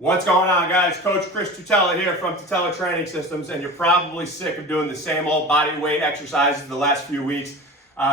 What's going on, guys? Coach Chris Tutela here from Tutela Training Systems, and you're probably sick of doing the same old body weight exercises the last few weeks.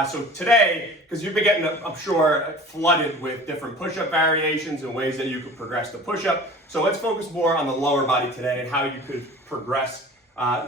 So today, because you've been getting, I'm sure, flooded with different push-up variations and ways that you could progress the push-up. So let's focus more on the lower body today and how you could progress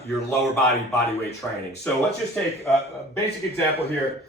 your lower body weight training. So let's just take a basic example here.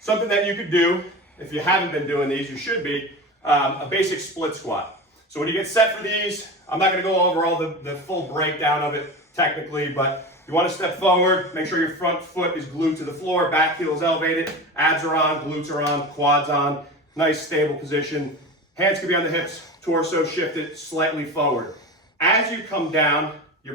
Something that you could do, if you haven't been doing these, you should be, a basic split squat. So when you get set for these, I'm not going to go over all the full breakdown of it technically, but you want to step forward, make sure your front foot is glued to the floor, back heel is elevated, abs are on, glutes are on, quads on, nice stable position. Hands can be on the hips, torso shifted slightly forward. As you come down, your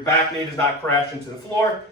back knee does not crash into the floor,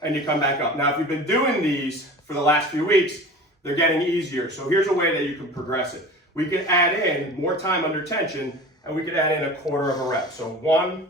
and you come back up. Now, if you've been doing these for the last few weeks, they're getting easier. So here's a way that you can progress it. We can add in more time under tension, and we could add in 1/4 of a rep. So 1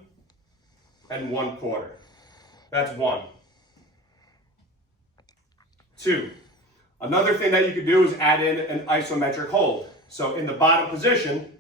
and 1/4. That's 1. 2. Another thing that you could do is add in an isometric hold. So in the bottom position,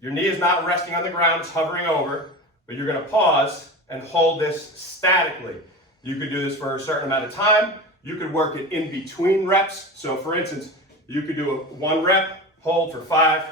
your knee is not resting on the ground, it's hovering over, but you're going to pause and hold this statically. You could do this for a certain amount of time. You could work it in between reps. So for instance, you could do 1 rep, hold for 5,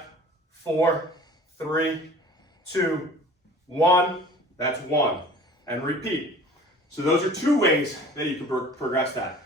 4, 3, 2, 1. That's 1. And repeat. So those are 2 ways that you can progress that.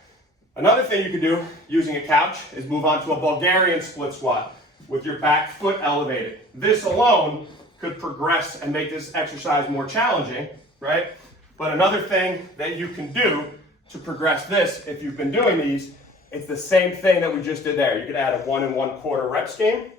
Another thing you can do using a couch is move on to a Bulgarian split squat with your back foot elevated. This alone could progress and make this exercise more challenging, right? But another thing that you can do to progress this, if you've been doing these, it's the same thing that we just did there. You could add a 1 and 1/4 rep scheme.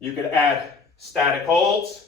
You could add static holds.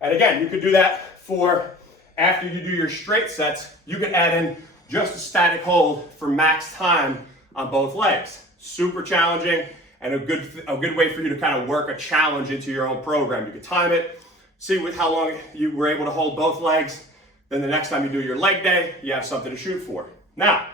And again, you could do that for after you do your straight sets. You could add in just a static hold for max time on both legs. Super challenging and a good way for you to kind of work a challenge into your own program. You could time it, see with how long you were able to hold both legs. Then the next time you do your leg day, you have something to shoot for. Now,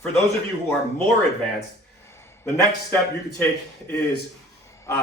for those of you who are more advanced, the next step you could take is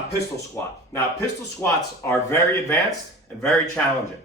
pistol squat. Now, pistol squats are very advanced and very challenging.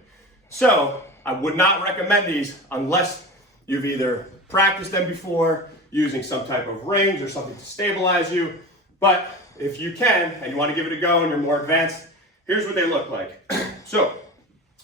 So I would not recommend these unless you've either practiced them before using some type of rings or something to stabilize you. But if you can and you want to give it a go and you're more advanced, here's what they look like. So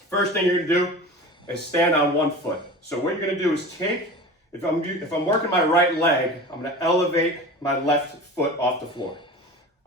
first thing you're going to do is stand on 1 foot. So what you're going to do is take, if I'm working my right leg, I'm going to elevate my left foot off the floor.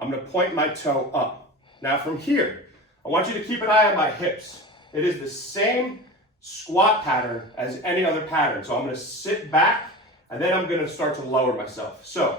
I'm going to point my toe up. Now from here, I want you to keep an eye on my hips. It is the same squat pattern as any other pattern. So I'm going to sit back and then I'm going to start to lower myself. So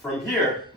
from here,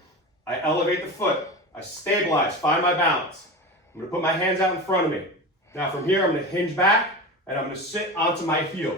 I elevate the foot, I stabilize, find my balance. I'm going to put my hands out in front of me. Now from here, I'm going to hinge back and I'm going to sit onto my heel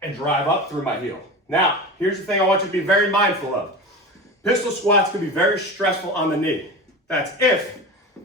and drive up through my heel. Now, here's the thing I want you to be very mindful of. Pistol squats can be very stressful on the knee. That's if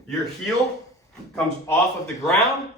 your heel comes off of the ground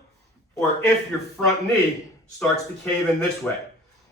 or if your front knee starts to cave in this way,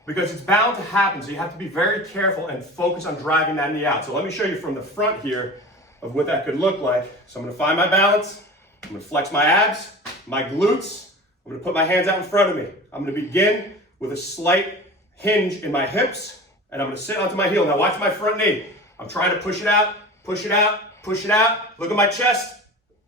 because it's bound to happen. So you have to be very careful and focus on driving that knee out. So let me show you from the front here of what that could look like. So I'm going to find my balance. I'm going to flex my abs, my glutes. I'm going to put my hands out in front of me. I'm going to begin with a slight hinge in my hips, and I'm going to sit onto my heel. Now watch my front knee. I'm trying to push it out, push it out, push it out. Look at my chest,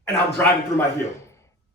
and I'm driving through my heel,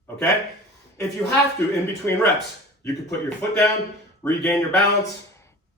okay? If you have to, in between reps, you can put your foot down, regain your balance,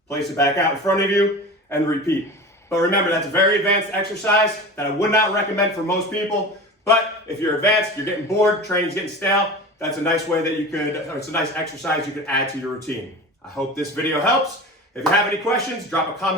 place it back out in front of you, and repeat. But remember, that's a very advanced exercise that I would not recommend for most people. But if you're advanced, you're getting bored, training's getting stale, that's a nice way that you could, it's a nice exercise you could add to your routine. I hope this video helps. If you have any questions, drop a comment.